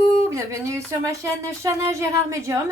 Coucou, bienvenue sur ma chaîne Chana Gérard Medium.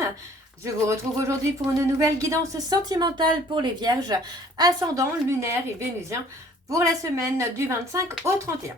Je vous retrouve aujourd'hui pour une nouvelle guidance sentimentale pour les vierges, ascendant, lunaire et vénusien pour la semaine du 25 au 31.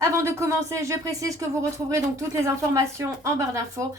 Avant de commencer, je précise que vous retrouverez donc toutes les informations en barre d'infos,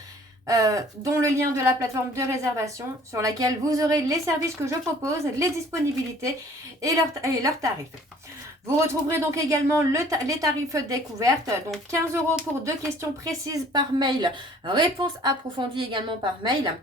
dont le lien de la plateforme de réservation sur laquelle vous aurez les services que je propose, les disponibilités et leurs tarifs. Vous retrouverez donc également les tarifs découvertes, donc 15 € pour 2 questions précises par mail, réponse approfondie également par mail,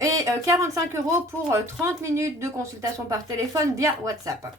et 45 € pour 30 minutes de consultation par téléphone via WhatsApp.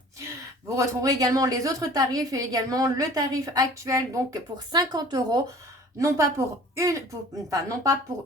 Vous retrouverez également les autres tarifs et également le tarif actuel, donc pour 50 €, non pas pour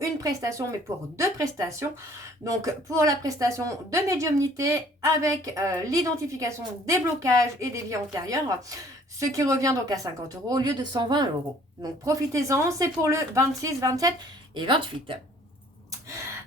une prestation, mais pour 2 prestations. Donc pour la prestation de médiumnité avec l'identification des blocages et des vies antérieures, ce qui revient donc à 50 € au lieu de 120 €. Donc profitez-en, c'est pour le 26, 27 et 28.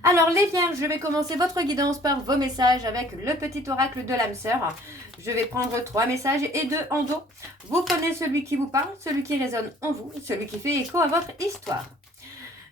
Alors les vierges, je vais commencer votre guidance par vos messages avec le petit oracle de l'âme sœur. Je vais prendre 3 messages et 2 en dos. Vous prenez celui qui vous parle, celui qui résonne en vous, celui qui fait écho à votre histoire.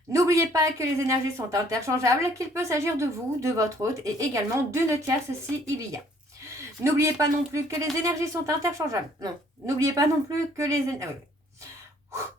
N'oubliez pas que les énergies sont interchangeables, qu'il peut s'agir de vous, de votre hôte et également d'une tierce s'il y a. N'oubliez pas non plus que les énergies sont interchangeables. Non, n'oubliez pas non plus que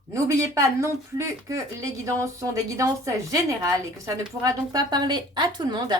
N'oubliez pas non plus que les guidances sont des guidances générales et que ça ne pourra donc pas parler à tout le monde.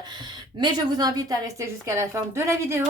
Mais je vous invite à rester jusqu'à la fin de la vidéo,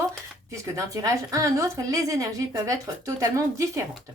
puisque d'un tirage à un autre, les énergies peuvent être totalement différentes.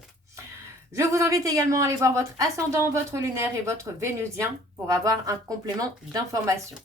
Je vous invite également à aller voir votre ascendant, votre lunaire et votre vénusien pour avoir un complément d'information.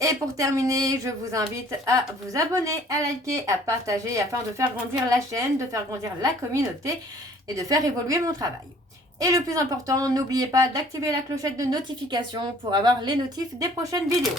Et pour terminer, je vous invite à vous abonner, à liker, à partager afin de faire grandir la chaîne, de faire grandir la communauté et de faire évoluer mon travail. Et le plus important, n'oubliez pas d'activer la clochette de notification pour avoir les notifs des prochaines vidéos.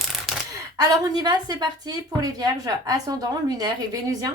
Alors on y va, c'est parti pour les vierges, ascendant, lunaire et vénusien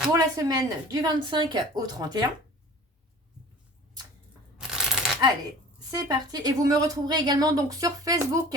pour la semaine du 25 au 31. Allez, c'est parti. Et vous me retrouverez également donc sur Facebook,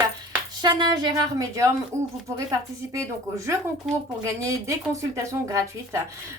Chana Gérard Medium, où vous pourrez participer donc au jeu concours pour gagner des consultations gratuites,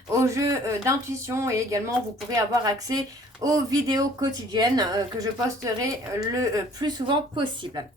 au jeu d'intuition, et également vous pourrez avoir accès aux vidéos quotidiennes que je posterai le plus souvent possible.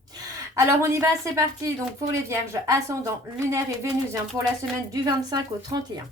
Alors on y va, c'est parti. Donc pour les vierges, ascendant, lunaire et vénusien pour la semaine du 25 au 31.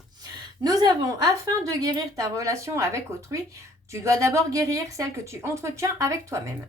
Nous avons, afin de guérir ta relation avec autrui, tu dois d'abord guérir celle que tu entretiens avec toi-même.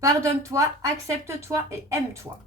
Pardonne-toi, accepte-toi et aime-toi.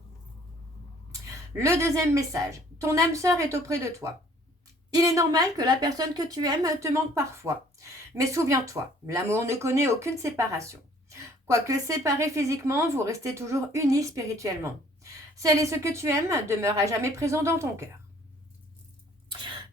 Le deuxième message, ton âme sœur est auprès de toi. Il est normal que la personne que tu aimes te manque parfois. Mais souviens-toi, l'amour ne connaît aucune séparation. Quoique séparés physiquement, vous restez toujours unis spirituellement. Celle et ce que tu aimes demeure à jamais présent dans ton cœur.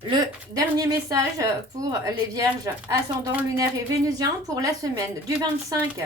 Le dernier message pour les vierges, ascendant, lunaire et vénusien pour la semaine du 25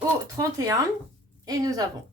au 31. Et nous avons,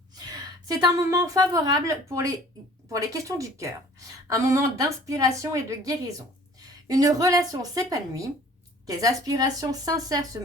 c'est un moment favorable pour les questions du cœur, un moment d'inspiration et de guérison. Une relation s'épanouit, tes aspirations sincères se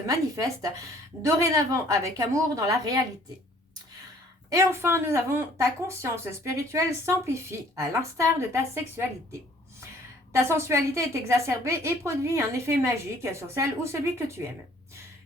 manifestent dorénavant avec amour dans la réalité. Et enfin, nous avons ta conscience spirituelle s'amplifie à l'instar de ta sexualité. Ta sensualité est exacerbée et produit un effet magique sur celle ou celui que tu aimes.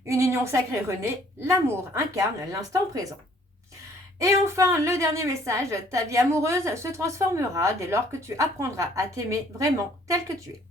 Une union sacrée renaît, l'amour incarne l'instant présent. Et enfin, le dernier message, ta vie amoureuse se transformera dès lors que tu apprendras à t'aimer vraiment tel que tu es.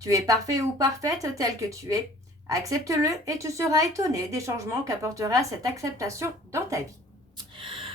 Tu es parfait ou parfaite tel que tu es. Accepte-le et tu seras étonné des changements qu'apportera cette acceptation dans ta vie.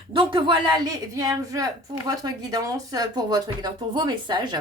Donc voilà les vierges pour votre guidance, pour vos messages.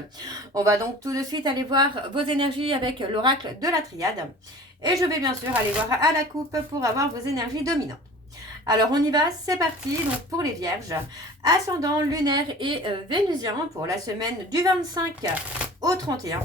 On va donc tout de suite aller voir vos énergies avec l'oracle de la triade. Et je vais bien sûr aller voir à la coupe pour avoir vos énergies dominantes. Alors on y va, c'est parti. Donc pour les vierges, ascendant, lunaire et vénusien pour la semaine du 25 au 31.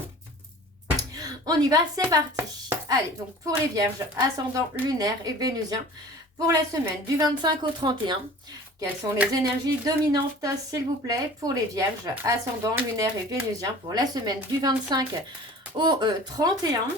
On y va, c'est parti. Allez, donc pour les vierges, ascendant, lunaire et vénusien pour la semaine du 25 au 31. Quelles sont les énergies dominantes, s'il vous plaît, pour les vierges, ascendant, lunaire et vénusien pour la semaine du 25 au 31.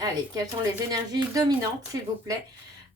Allez, quelles sont les énergies dominantes, s'il vous plaît,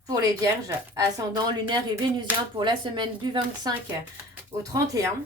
pour les vierges, ascendant, lunaire et vénusien pour la semaine du 25 au 31.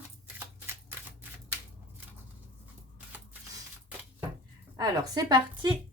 Alors, c'est parti.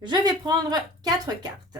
Je vais prendre 4 cartes.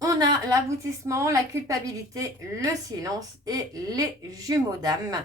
On a l'aboutissement, la culpabilité, le silence et les jumeaux d'âme.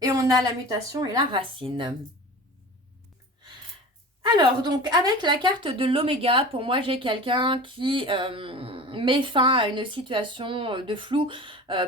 Et on a la mutation et la racine. Alors, donc, avec la carte de l'oméga, pour moi, j'ai quelqu'un qui met fin à une situation de flou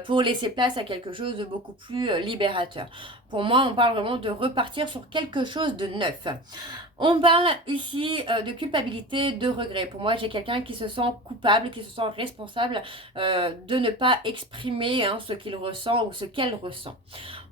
pour laisser place à quelque chose de beaucoup plus libérateur. Pour moi, on parle vraiment de repartir sur quelque chose de neuf. On parle ici de culpabilité, de regret. Pour moi, j'ai quelqu'un qui se sent coupable, qui se sent responsable de ne pas exprimer ce qu'il ressent ou ce qu'elle ressent.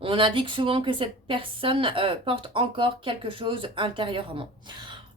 On indique souvent que cette personne porte encore quelque chose intérieurement.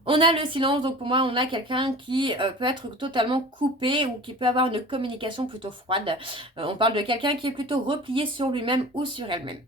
On a le silence, donc pour moi, on a quelqu'un qui peut être totalement coupé ou qui peut avoir une communication plutôt froide. On parle de quelqu'un qui est plutôt replié sur lui-même ou sur elle-même.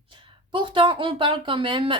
Pourtant, on parle quand même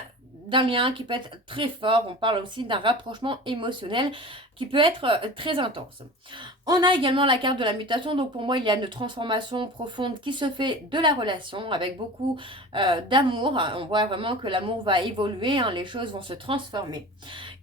d'un lien qui peut être très fort. On parle aussi d'un rapprochement émotionnel qui peut être très intense. On a également la carte de la mutation. Donc pour moi, il y a une transformation profonde qui se fait de la relation avec beaucoup d'amour. On voit vraiment que l'amour va évoluer, les choses vont se transformer.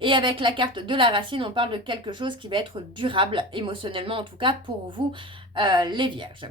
Et avec la carte de la racine, on parle de quelque chose qui va être durable, émotionnellement en tout cas pour vous, les vierges.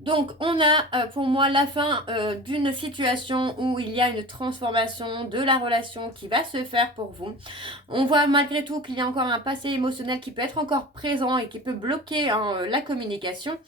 Donc on a pour moi la fin d'une situation où il y a une transformation de la relation qui va se faire pour vous. On voit malgré tout qu'il y a encore un passé émotionnel qui peut être encore présent et qui peut bloquer la communication.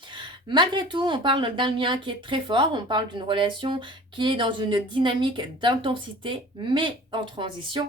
Malgré tout, on parle d'un lien qui est très fort, on parle d'une relation qui est dans une dynamique d'intensité, mais en transition.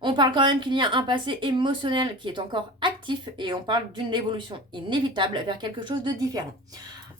On parle quand même qu'il y a un passé émotionnel qui est encore actif et on parle d'une évolution inévitable vers quelque chose de différent.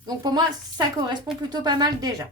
Donc pour moi, ça correspond plutôt pas mal déjà.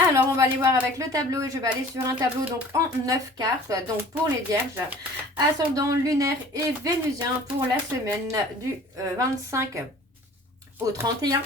Alors, on va aller voir avec le tableau et je vais aller sur un tableau donc en 9 cartes. Donc pour les vierges, ascendant lunaire et vénusien pour la semaine du 25 au 31.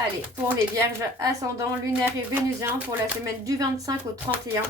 Allez, pour les vierges, ascendant lunaire et vénusien pour la semaine du 25 au 31.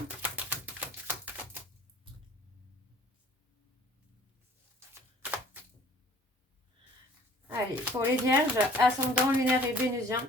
Allez, pour les vierges, ascendant lunaire et vénusien,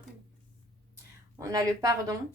on a le pardon.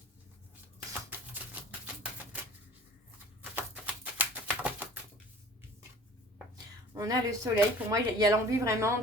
On a le soleil. Pour moi, il y a l'envie vraiment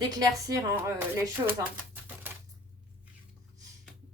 d'éclaircir les choses.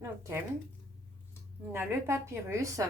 Ok. On a le papyrus.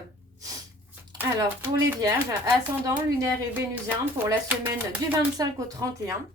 Alors, pour les vierges, ascendant lunaire et vénusien pour la semaine du 25 au 31.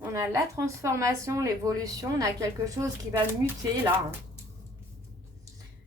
On a la transformation, l'évolution. On a quelque chose qui va muter là.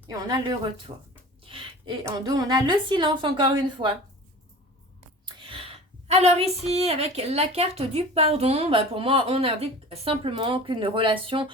Et on a le retour. Et en dos, on a le silence encore une fois. Alors ici, avec la carte du pardon, pour moi, on indique simplement qu'une relation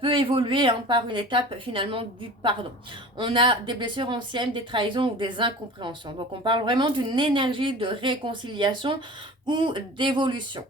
peut évoluer par une étape finalement du pardon. On a des blessures anciennes, des trahisons ou des incompréhensions. Donc on parle vraiment d'une énergie de réconciliation ou d'évolution.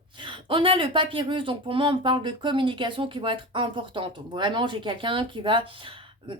On a le papyrus, donc pour moi on parle de communication qui va être importante. Vraiment j'ai quelqu'un qui va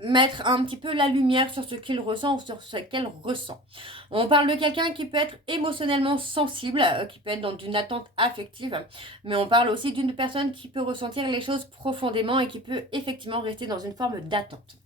mettre un petit peu la lumière sur ce qu'il ressent ou sur ce qu'elle ressent. On parle de quelqu'un qui peut être émotionnellement sensible, qui peut être dans une attente affective, mais on parle aussi d'une personne qui peut ressentir les choses profondément et qui peut effectivement rester dans une forme d'attente.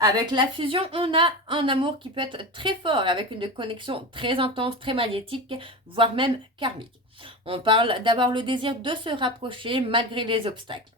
Avec la fusion, on a un amour qui peut être très fort, avec une connexion très intense, très magnétique, voire même karmique. On parle d'avoir le désir de se rapprocher malgré les obstacles.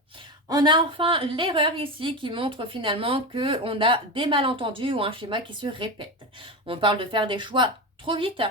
On a enfin l'erreur ici qui montre finalement qu'on a des malentendus ou un schéma qui se répète. On parle de faire des choix trop vite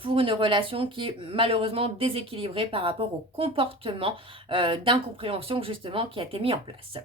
pour une relation qui est malheureusement déséquilibrée par rapport au comportement d'incompréhension justement qui a été mis en place.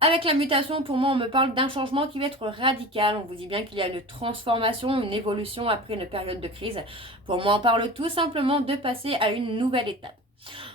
Avec la mutation, pour moi, on me parle d'un changement qui va être radical. On vous dit bien qu'il y a une transformation, une évolution après une période de crise. Pour moi, on parle tout simplement de passer à une nouvelle étape.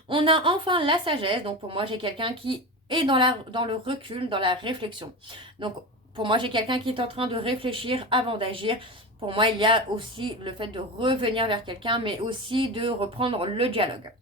On a enfin la sagesse. Donc pour moi, j'ai quelqu'un qui est dans le recul, dans la réflexion. Donc pour moi, j'ai quelqu'un qui est en train de réfléchir avant d'agir. Pour moi, il y a aussi le fait de revenir vers quelqu'un, mais aussi de reprendre le dialogue.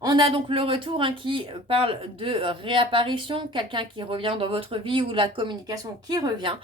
On a donc le retour qui parle de réapparition, quelqu'un qui revient dans votre vie ou la communication qui revient.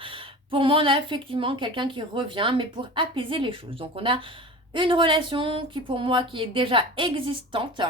Pour moi, on a effectivement quelqu'un qui revient, mais pour apaiser les choses. Donc on a une relation qui pour moi qui est déjà existante,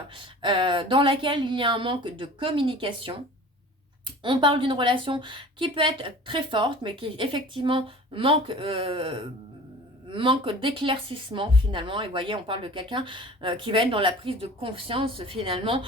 dans laquelle il y a un manque de communication. On parle d'une relation qui peut être très forte, mais qui effectivement manque manque d'éclaircissement finalement. Et vous voyez, on parle de quelqu'un qui va être dans la prise de conscience finalement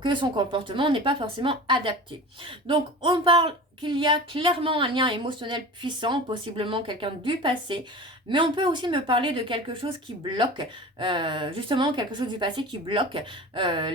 que son comportement n'est pas forcément adapté. Donc on parle qu'il y a clairement un lien émotionnel puissant, possiblement quelqu'un du passé, mais on peut aussi me parler de quelque chose qui bloque, justement quelque chose du passé qui bloque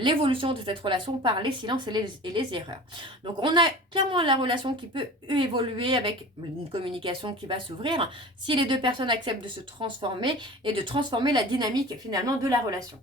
l'évolution de cette relation par les silences et les erreurs. Donc on a clairement la relation qui peut évoluer avec une communication qui va s'ouvrir si les deux personnes acceptent de se transformer et de transformer la dynamique finalement de la relation.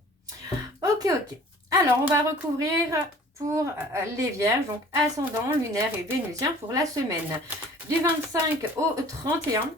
Ok. Alors on va recouvrir pour les vierges, donc ascendant, lunaire et vénusien pour la semaine du 25 au 31.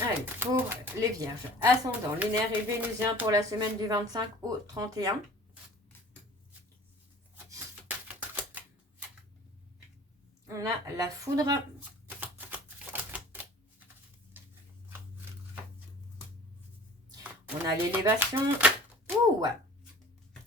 Allez, pour les vierges, ascendant, lunaire et vénusien pour la semaine du 25 au 31. On a la foudre. On a l'élévation. Ouh!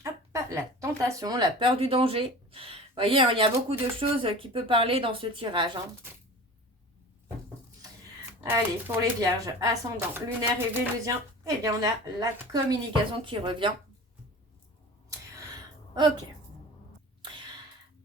Hop, la tentation, la peur du danger. Vous voyez, hein, il y a beaucoup de choses qui peuvent parler dans ce tirage. Hein. Allez, pour les vierges, ascendant, lunaire et vénusien, eh bien, on a la communication qui revient. Ok.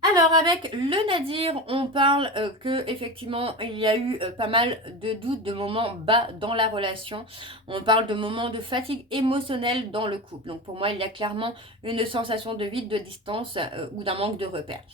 Alors avec le Nadir, on parle que effectivement il y a eu pas mal de doutes, de moments bas dans la relation. On parle de moments de fatigue émotionnelle dans le couple. Donc pour moi, il y a clairement une sensation de vide, de distance ou d'un manque de repères.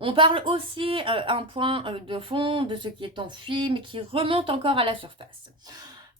On parle aussi un point de fond de ce qui est enfui, mais qui remonte encore à la surface.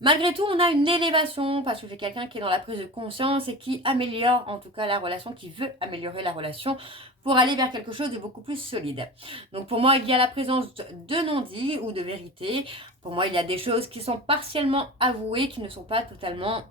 Malgré tout, on a une élévation parce que c'est quelqu'un qui est dans la prise de conscience et qui améliore en tout cas la relation, qui veut améliorer la relation pour aller vers quelque chose de beaucoup plus solide. Donc pour moi, il y a la présence de non-dits ou de vérité. Pour moi, il y a des choses qui sont partiellement avouées, qui ne sont pas totalement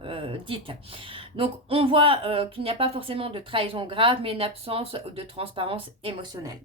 dites. Donc on voit qu'il n'y a pas forcément de trahison grave, mais une absence de transparence émotionnelle.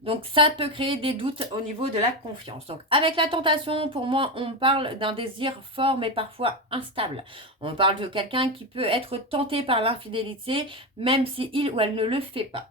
Donc ça peut créer des doutes au niveau de la confiance. Donc avec la tentation, pour moi, on parle d'un désir fort mais parfois instable. On parle de quelqu'un qui peut être tenté par l'infidélité même si il ou elle ne le fait pas.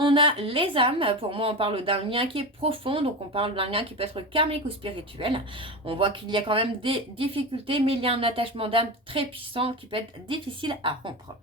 On a les âmes, pour moi on parle d'un lien qui est profond, donc on parle d'un lien qui peut être karmique ou spirituel. On voit qu'il y a quand même des difficultés, mais il y a un attachement d'âme très puissant qui peut être difficile à rompre.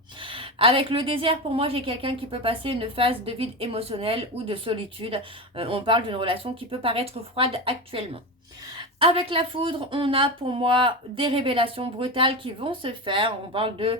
Avec le désert, pour moi j'ai quelqu'un qui peut passer une phase de vide émotionnel ou de solitude. On parle d'une relation qui peut paraître froide actuellement. Avec la foudre, on a pour moi des révélations brutales qui vont se faire. On parle de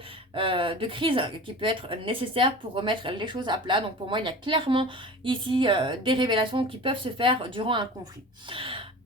crise qui peut être nécessaire pour remettre les choses à plat. Donc pour moi, il y a clairement ici des révélations qui peuvent se faire durant un conflit.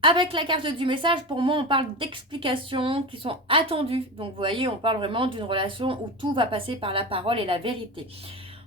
Avec la carte du message, pour moi, on parle d'explications qui sont attendues. Donc vous voyez, on parle vraiment d'une relation où tout va passer par la parole et la vérité.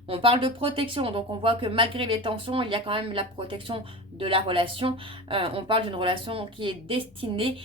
On parle de protection, donc on voit que malgré les tensions, il y a quand même la protection de la relation. On parle d'une relation qui est destinée,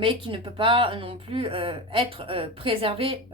mais qui ne peut pas non plus être préservée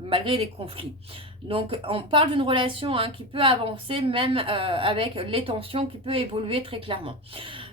malgré les conflits. Donc on parle d'une relation qui peut avancer même avec les tensions, qui peut évoluer très clairement.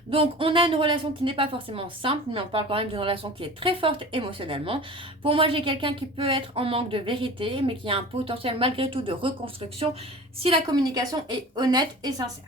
Donc on a une relation qui n'est pas forcément simple, mais on parle quand même d'une relation qui est très forte émotionnellement. Pour moi, j'ai quelqu'un qui peut être en manque de vérité, mais qui a un potentiel malgré tout de reconstruction si la communication est honnête et sincère.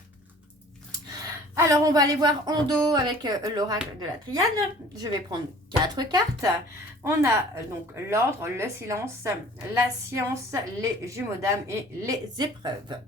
Alors on va aller voir en dos avec l'oracle de la triade. Je vais prendre 4 cartes. On a donc l'ordre, le silence, la science, les jumeaux d'âme et les épreuves.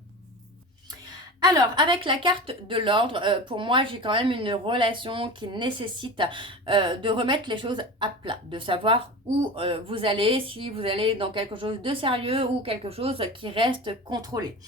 Alors, avec la carte de l'ordre, pour moi, j'ai quand même une relation qui nécessite de remettre les choses à plat, de savoir où vous allez, si vous allez dans quelque chose de sérieux ou quelque chose qui reste contrôlé.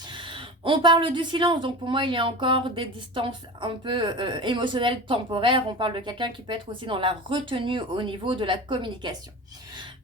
On parle du silence, donc pour moi, il y a encore des distances un peu émotionnelles, temporaires. On parle de quelqu'un qui peut être aussi dans la retenue au niveau de la communication.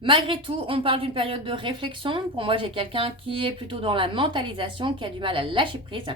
Malgré tout, on parle d'une période de réflexion. Pour moi, j'ai quelqu'un qui est plutôt dans la mentalisation, qui a du mal à lâcher prise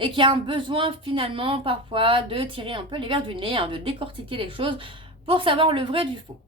et qui a un besoin finalement parfois de tirer un peu les verres du nez, de décortiquer les choses pour savoir le vrai du faux.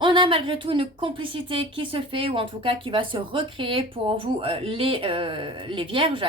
On a malgré tout une complicité qui se fait, ou en tout cas qui va se recréer pour vous les vierges.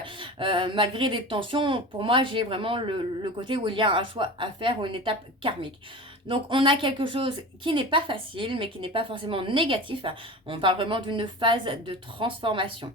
Malgré les tensions, pour moi j'ai vraiment le côté où il y a un choix à faire ou une étape karmique. Donc on a quelque chose qui n'est pas facile, mais qui n'est pas forcément négatif. On parle vraiment d'une phase de transformation.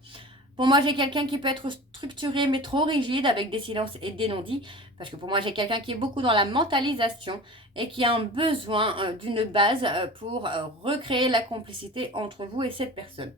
Pour moi, j'ai quelqu'un qui peut être structuré mais trop rigide avec des silences et des non-dits. Parce que pour moi, j'ai quelqu'un qui est beaucoup dans la mentalisation et qui a un besoin d'une base pour recréer la complicité entre vous et cette personne.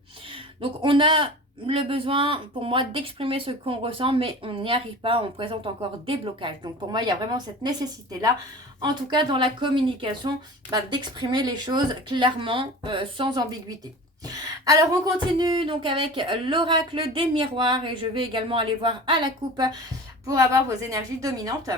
Donc, on a le besoin, pour moi, d'exprimer ce qu'on ressent, mais on n'y arrive pas, on présente encore des blocages. Donc, pour moi, il y a vraiment cette nécessité-là, en tout cas dans la communication, d'exprimer les choses clairement, sans ambiguïté. Alors, on continue donc avec l'oracle des miroirs et je vais également aller voir à la coupe pour avoir vos énergies dominantes.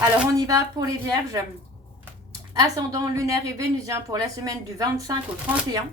Alors, on y va pour les vierges. Ascendant lunaire et vénusien pour la semaine du 25 au 31.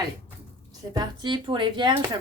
Allez, c'est parti pour les vierges.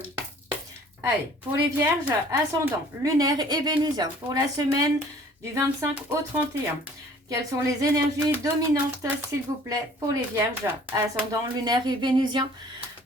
Allez, pour les vierges, ascendant lunaire et vénusien pour la semaine du 25 au 31. Quelles sont les énergies dominantes, s'il vous plaît, pour les vierges, ascendant lunaire et vénusien,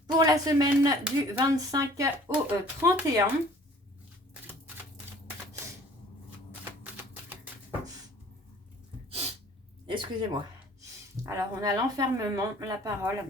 pour la semaine du 25 au 31. Excusez-moi. Alors, on a l'enfermement, la parole.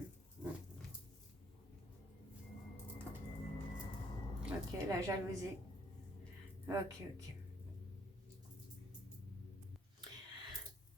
Ok, la jalousie. Ok.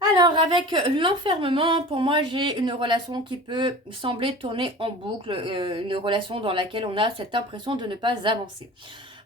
Alors, avec l'enfermement, pour moi, j'ai une relation qui peut sembler tourner en boucle, une relation dans laquelle on a cette impression de ne pas avancer.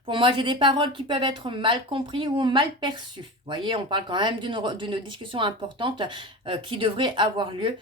Pour moi, j'ai des paroles qui peuvent être mal comprises ou mal perçues. Vous voyez, on parle quand même d'une discussion importante qui devrait avoir lieu.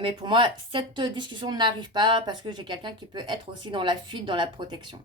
Mais pour moi, cette discussion n'arrive pas parce que j'ai quelqu'un qui peut être aussi dans la fuite, dans la protection.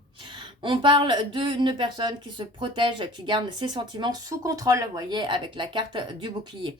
On parle d'une personne qui se protège, qui garde ses sentiments sous contrôle, vous voyez, avec la carte du bouclier.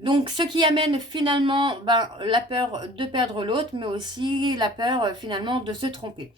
Donc, ce qui amène finalement la peur de perdre l'autre, mais aussi la peur finalement de se tromper.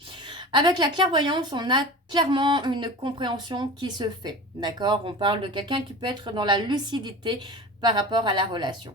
Avec la clairvoyance, on a clairement une compréhension qui se fait, d'accord? On parle de quelqu'un qui peut être dans la lucidité par rapport à la relation.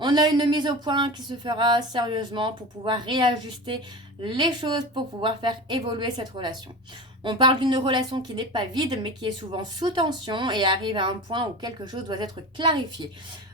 On a une mise au point qui se fera sérieusement pour pouvoir réajuster les choses, pour pouvoir faire évoluer cette relation. On parle d'une relation qui n'est pas vide, mais qui est souvent sous tension et arrive à un point où quelque chose doit être clarifié.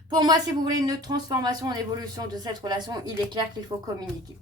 Pour moi, si vous voulez une transformation en évolution de cette relation, il est clair qu'il faut communiquer.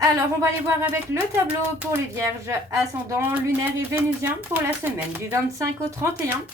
Alors, on va aller voir avec le tableau pour les vierges, ascendant lunaire et vénusien pour la semaine du 25 au 31.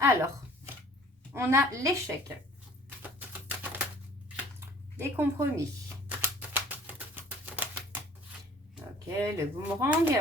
Alors, on a l'échec, les compromis. Ok, le boomerang.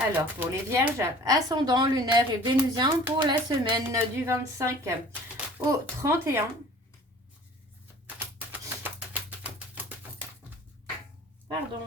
Alors, pour les vierges, ascendant lunaire et vénusien pour la semaine du 25 au 31. Pardon.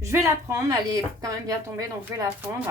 Je vais la prendre. Elle est quand même bien tombée, donc je vais la prendre.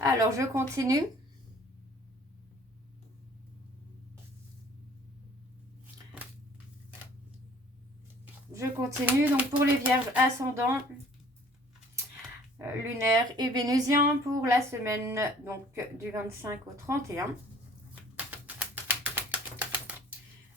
Alors, je continue. Je continue. Donc, pour les vierges ascendants, lunaire et vénusien pour la semaine donc du 25 au 31.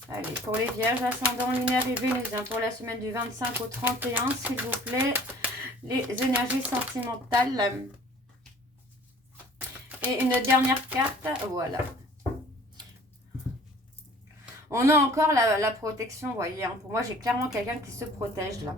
Allez, pour les vierges, ascendant lunaire et vénusien pour la semaine du 25 au 31, s'il vous plaît, les énergies sentimentales. Et une dernière carte, voilà. On a encore la protection, vous voyez. Hein. Pour moi, j'ai clairement quelqu'un qui se protège là.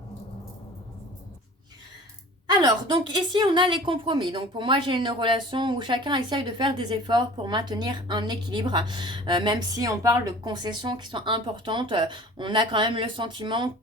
Alors, donc ici, on a les compromis. Donc, pour moi, j'ai une relation où chacun essaye de faire des efforts pour maintenir un équilibre. Même si on parle de concessions qui sont importantes, on a quand même le sentiment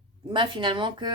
finalement que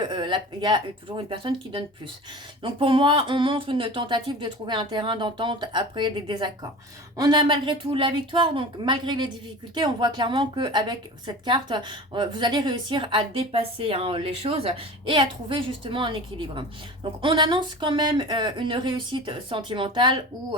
il y a toujours une personne qui donne plus. Donc pour moi, on montre une tentative de trouver un terrain d'entente après des désaccords. On a malgré tout la victoire, donc malgré les difficultés, on voit clairement qu'avec cette carte, vous allez réussir à dépasser les choses et à trouver justement un équilibre. Donc on annonce quand même une réussite sentimentale ou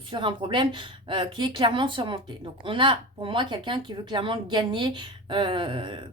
sur un problème qui est clairement surmonté. Donc on a pour moi quelqu'un qui veut clairement gagner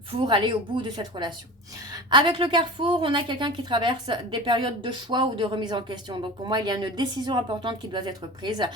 pour aller au bout de cette relation. Avec le carrefour, on a quelqu'un qui traverse des périodes de choix ou de remise en question. Donc pour moi, il y a une décision importante qui doit être prise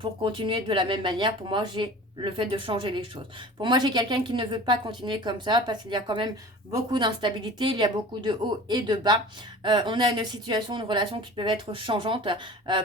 pour continuer de la même manière. Pour moi, j'ai le fait de changer les choses. Pour moi, j'ai quelqu'un qui ne veut pas continuer comme ça parce qu'il y a quand même beaucoup d'instabilité, il y a beaucoup de hauts et de bas. On a une situation, une relation qui peut être changeante.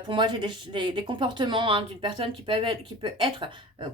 Pour moi, j'ai des comportements d'une personne qui peut être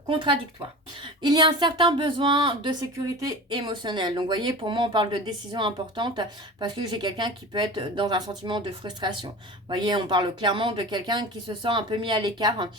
contradictoire. Il y a un certain besoin de sécurité émotionnelle. Donc, vous voyez, pour moi, on parle de décision importante parce que j'ai quelqu'un qui peut être dans un sentiment de frustration. Vous voyez, on parle clairement de quelqu'un qui se sent un peu mis à l'écart.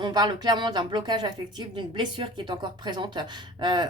On parle clairement d'un blocage affectif, d'une blessure qui est encore présente,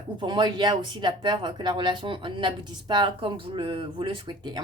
où pour moi il y a aussi la peur que la relation n'aboutisse pas comme vous le souhaitez.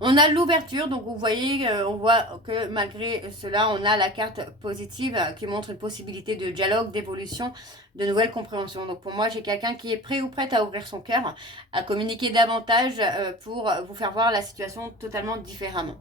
On a l'ouverture, donc vous voyez, on voit que malgré cela, on a la carte positive qui montre une possibilité de dialogue, d'évolution, de nouvelles compréhensions. Donc pour moi, j'ai quelqu'un qui est prêt ou prête à ouvrir son cœur, à communiquer davantage pour vous faire voir la situation totalement différemment.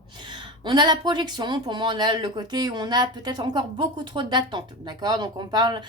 On a la projection, pour moi on a le côté où on a peut-être encore beaucoup trop d'attentes, d'accord? Donc on parle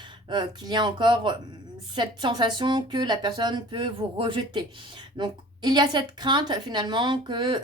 qu'il y a encore cette sensation que la personne peut vous rejeter. Donc il y a cette crainte finalement que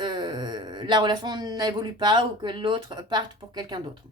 la relation n'évolue pas ou que l'autre parte pour quelqu'un d'autre.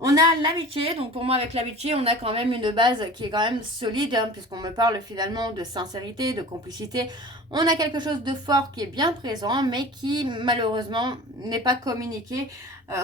On a l'amitié, donc pour moi avec l'amitié, on a quand même une base qui est quand même solide, puisqu'on me parle finalement de sincérité, de complicité. On a quelque chose de fort qui est bien présent, mais qui malheureusement n'est pas communiqué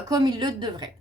comme il le devrait.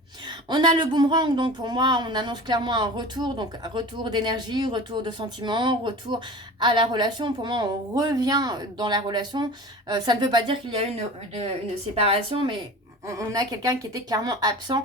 On a le boomerang, donc pour moi on annonce clairement un retour, donc retour d'énergie, retour de sentiments, retour à la relation. Pour moi on revient dans la relation. Ça ne veut pas dire qu'il y a une séparation, mais on a quelqu'un qui était clairement absent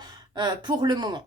pour le moment.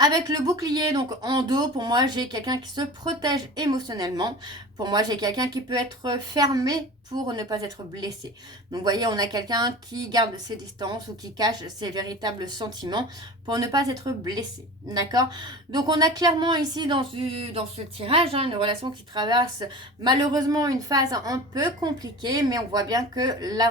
Avec le bouclier, donc en dos, pour moi, j'ai quelqu'un qui se protège émotionnellement. Pour moi, j'ai quelqu'un qui peut être fermé pour ne pas être blessé. Donc, vous voyez, on a quelqu'un qui garde ses distances ou qui cache ses véritables sentiments pour ne pas être blessé. D'accord? Donc, on a clairement ici dans ce tirage une relation qui traverse malheureusement une phase un peu compliquée, mais on voit bien que la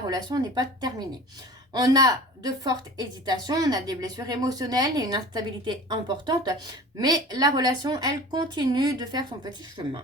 relation n'est pas terminée. On a de fortes hésitations, on a des blessures émotionnelles et une instabilité importante, mais la relation, elle continue de faire son petit chemin.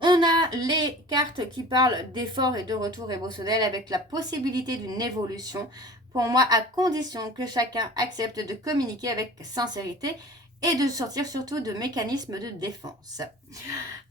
On a les cartes qui parlent d'efforts et de retour émotionnel avec la possibilité d'une évolution, pour moi, à condition que chacun accepte de communiquer avec sincérité et de sortir surtout de mécanismes de défense.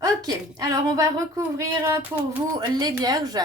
Ok, alors on va recouvrir pour vous les vierges,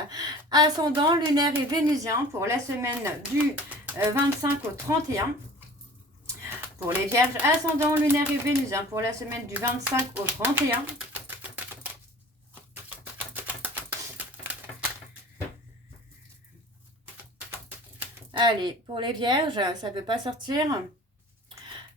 ascendant lunaire et vénusien pour la semaine du 25 au 31. Pour les vierges, ascendant lunaire et vénusien pour la semaine du 25 au 31. Allez, pour les vierges, ça ne peut pas sortir.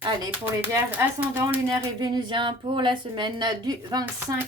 Allez, pour les vierges, ascendant lunaire et vénusien pour la semaine du 25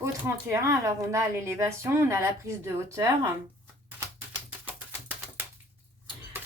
au 31. Alors, on a l'élévation, on a la prise de hauteur.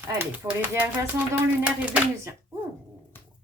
Allez, pour les vierges, ascendant lunaire et vénusien. Ouh,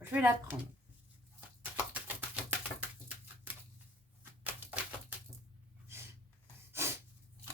je vais la prendre.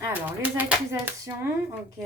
Alors, les accusations, ok.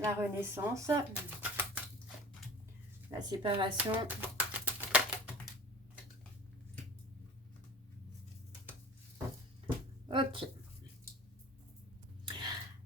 La renaissance, la séparation, ok.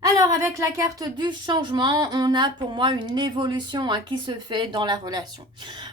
Alors avec la carte du changement, on a pour moi une évolution qui se fait dans la relation.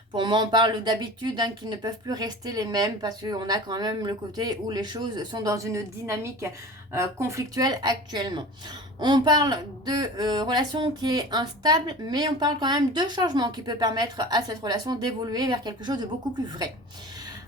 Pour moi, on parle d'habitudes qui ne peuvent plus rester les mêmes parce qu'on a quand même le côté où les choses sont dans une dynamique conflictuelle actuellement. On parle de relation qui est instable, mais on parle quand même de changement qui peut permettre à cette relation d'évoluer vers quelque chose de beaucoup plus vrai.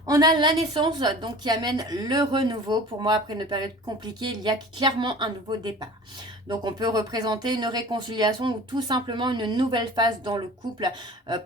On a la naissance, donc qui amène le renouveau. Pour moi, après une période compliquée, il y a clairement un nouveau départ. Donc, on peut représenter une réconciliation ou tout simplement une nouvelle phase dans le couple.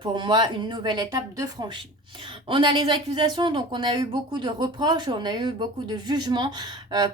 Pour moi, une nouvelle étape de franchie. On a les accusations, donc on a eu beaucoup de reproches, on a eu beaucoup de jugements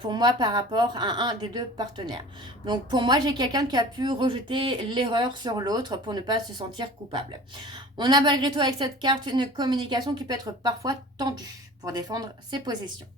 pour moi par rapport à un des deux partenaires. Donc pour moi, j'ai quelqu'un qui a pu rejeter l'erreur sur l'autre pour ne pas se sentir coupable. On a malgré tout avec cette carte une communication qui peut être parfois tendue pour défendre ses positions.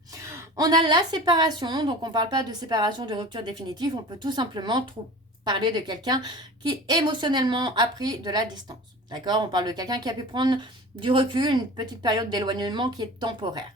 On a la séparation, donc on ne parle pas de séparation, de rupture définitive, on peut tout simplement parler de quelqu'un qui émotionnellement a pris de la distance. D'accord? On parle de quelqu'un qui a pu prendre du recul, une petite période d'éloignement qui est temporaire.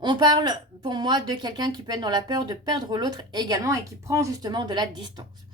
On parle pour moi de quelqu'un qui peut être dans la peur de perdre l'autre également et qui prend justement de la distance.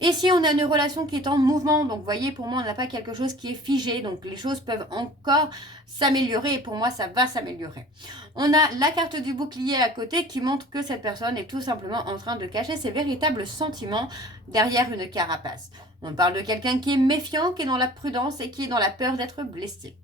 Ici, on a une relation qui est en mouvement. Donc, vous voyez, pour moi, on n'a pas quelque chose qui est figé. Donc, les choses peuvent encore s'améliorer. Et pour moi, ça va s'améliorer. On a la carte du bouclier à côté qui montre que cette personne est tout simplement en train de cacher ses véritables sentiments derrière une carapace. On parle de quelqu'un qui est méfiant, qui est dans la prudence et qui est dans la peur d'être blessé.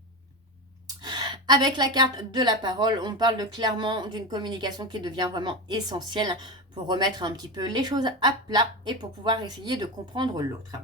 Avec la carte de la parole, on parle clairement d'une communication qui devient vraiment essentielle pour remettre un petit peu les choses à plat et pour pouvoir essayer de comprendre l'autre.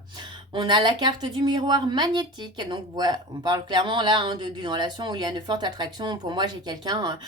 On a la carte du miroir magnétique, donc voilà, on parle clairement là d'une relation où il y a une forte attraction. Pour moi, j'ai quelqu'un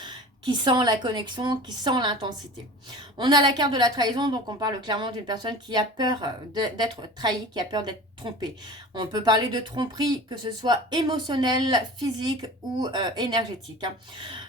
qui sent la connexion, qui sent l'intensité. On a la carte de la trahison, donc on parle clairement d'une personne qui a peur d'être trahie, qui a peur d'être trompée. On peut parler de tromperie, que ce soit émotionnelle, physique ou énergétique.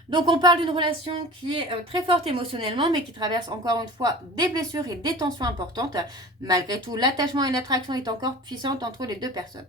Donc on parle d'une relation qui est très forte émotionnellement, mais qui traverse encore une fois des blessures et des tensions importantes. Malgré tout, l'attachement et l'attraction est encore puissante entre les deux personnes.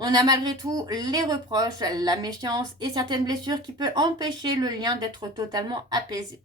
On a malgré tout les reproches, la méfiance et certaines blessures qui peuvent empêcher le lien d'être totalement apaisé.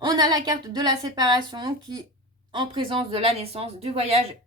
On a la carte de la séparation qui, en présence de la naissance, du voyage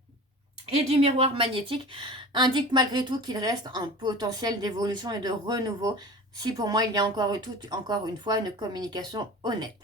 et du miroir magnétique, indique malgré tout qu'il reste un potentiel d'évolution et de renouveau si pour moi il y a encore une fois une communication honnête.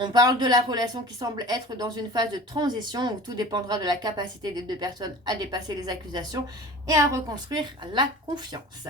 On parle de la relation qui semble être dans une phase de transition où tout dépendra de la capacité des deux personnes à dépasser les accusations et à reconstruire la confiance.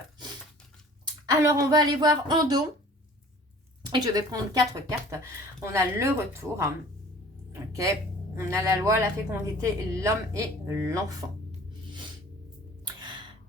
Alors, on va aller voir en dos. Et je vais prendre 4 cartes. On a le retour. Ok. On a la loi, la fécondité, l'homme et l'enfant.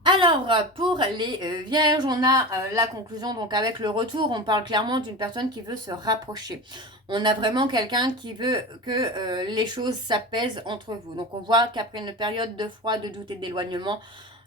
Alors, pour les vierges, on a la conclusion. Donc, avec le retour, on parle clairement d'une personne qui veut se rapprocher. On a vraiment quelqu'un qui veut que les choses s'apaisent entre vous. Donc, on voit qu'après une période de froid, de doute et d'éloignement,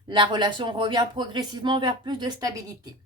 la relation revient progressivement vers plus de stabilité.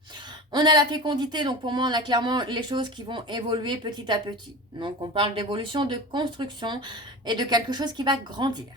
On a la fécondité, donc pour moi, on a clairement les choses qui vont évoluer petit à petit. Donc, on parle d'évolution, de construction et de quelque chose qui va grandir.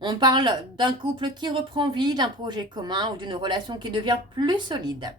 On parle d'un couple qui reprend vie, d'un projet commun ou d'une relation qui devient plus solide.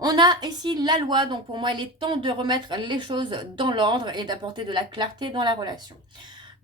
On a ici la loi, donc pour moi, il est temps de remettre les choses dans l'ordre et d'apporter de la clarté dans la relation.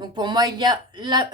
Donc pour moi, il y a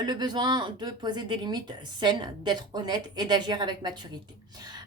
le besoin de poser des limites saines, d'être honnête et d'agir avec maturité.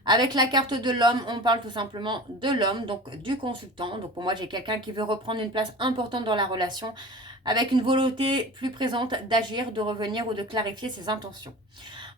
Avec la carte de l'homme, on parle tout simplement de l'homme, donc du consultant. Donc pour moi, j'ai quelqu'un qui veut reprendre une place importante dans la relation avec une volonté plus présente d'agir, de revenir ou de clarifier ses intentions.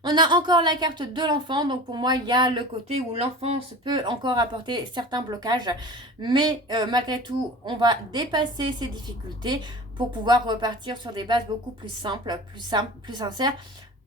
On a encore la carte de l'enfant, donc pour moi il y a le côté où l'enfance peut encore apporter certains blocages, mais malgré tout on va dépasser ces difficultés pour pouvoir repartir sur des bases beaucoup plus simples, plus sincères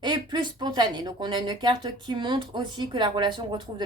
et plus spontanées. Donc on a une carte qui montre aussi que la relation retrouve de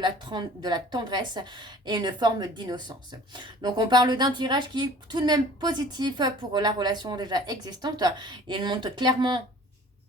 la tendresse et une forme d'innocence. Donc on parle d'un tirage qui est tout de même positif pour la relation déjà existante et il montre clairement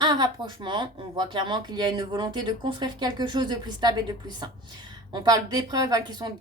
un rapprochement. On voit clairement qu'il y a une volonté de construire quelque chose de plus stable et de plus sain. On parle d'épreuves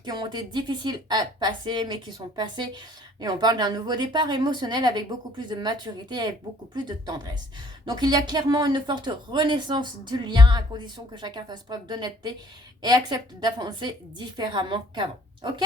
qui ont été difficiles à passer, mais qui sont passées. Et on parle d'un nouveau départ émotionnel avec beaucoup plus de maturité et avec beaucoup plus de tendresse. Donc il y a clairement une forte renaissance du lien à condition que chacun fasse preuve d'honnêteté et accepte d'avancer différemment qu'avant. Ok ?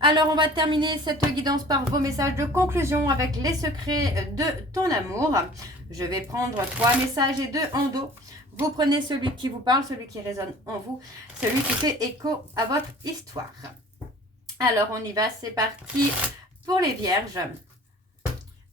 Alors, on va terminer cette guidance par vos messages de conclusion avec les secrets de ton amour. Je vais prendre 3 messages et 2 en dos. Vous prenez celui qui vous parle, celui qui résonne en vous, celui qui fait écho à votre histoire. Alors, on y va, c'est parti pour les vierges.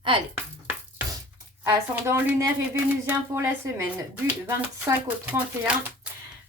Allez. Ascendant lunaire et vénusien pour la semaine du 25 au 31.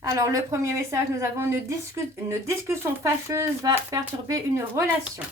Alors, le premier message, nous avons une discussion fâcheuse va perturber une relation.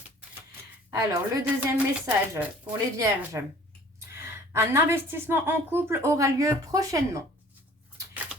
Alors, le deuxième message pour les vierges. Un investissement en couple aura lieu prochainement.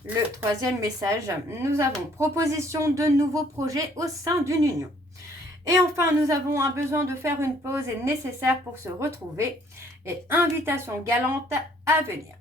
Le troisième message, nous avons proposition de nouveaux projets au sein d'une union. Et enfin, nous avons un besoin de faire une pause et nécessaire pour se retrouver. Et invitation galante à venir.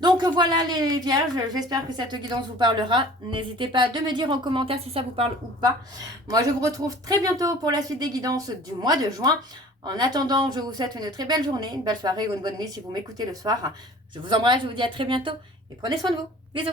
Donc voilà les vierges, j'espère que cette guidance vous parlera. N'hésitez pas à me dire en commentaire si ça vous parle ou pas. Moi je vous retrouve très bientôt pour la suite des guidances du mois de juin. En attendant, je vous souhaite une très belle journée, une belle soirée ou une bonne nuit si vous m'écoutez le soir. Je vous embrasse, je vous dis à très bientôt et prenez soin de vous. Bisous.